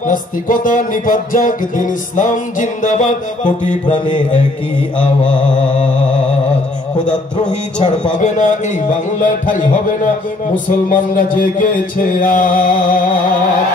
নাস্তিকতা নিপাত যাক, দিন ইসলাম জিন্দাবাদ, কোটি প্রাণে একই আওয়াজ। খোদাদ্রোহী ছাড় পাবে না, এই বাংলায় ঠাই হবে না, মুসলমানরা জেগেছে আজ।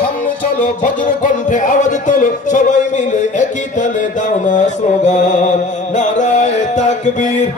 সামনে চলো, বজ্র কণ্ঠে আওয়াজ তোলো, সবাই মিলে একই তালে দাও না স্লোগান, নারায়ে তাকবীর,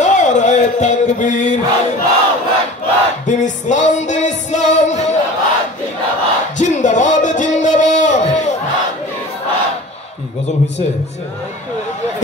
নারায়ে তাকবীর, দিন ইসলাম, দিন ইসলাম জিন্দাবাদ, জিন্দাবাদ। কি গজল হইছে?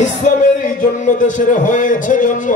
ইসলামের এই জন্য দেশের হয়েছে জন্ম,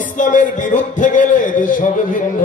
ইসলামের বিরুদ্ধে গেলে দেশ হবে ভিন্ন।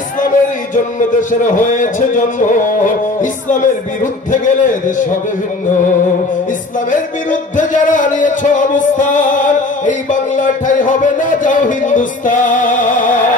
ইসলামের এই জন্য দেশের হয়েছে জন্ম, ইসলামের বিরুদ্ধে গেলে দেশ হবে ভিন্ন। ইসলামের বিরুদ্ধে যারা নিয়েছ অবস্থান, এই বাংলা ঠাই হবে না, যাও হিন্দুস্তান।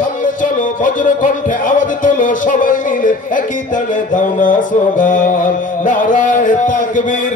সামনে চলো, বজ্র কণ্ঠে আওয়াজ তোলো, সবাই মিলে একই তালে দাও না স্লোগান, নারায়ে তাকবীর,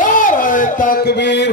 নারায়ে তাকবীর,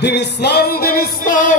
দিন ইসলাম, দিন ইসলাম,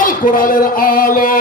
আল কোরআনের আলো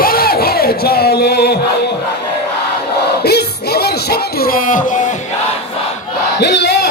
ঘরে ঘরে জালো, ইসলামের শত্রুরা লিল্লাহ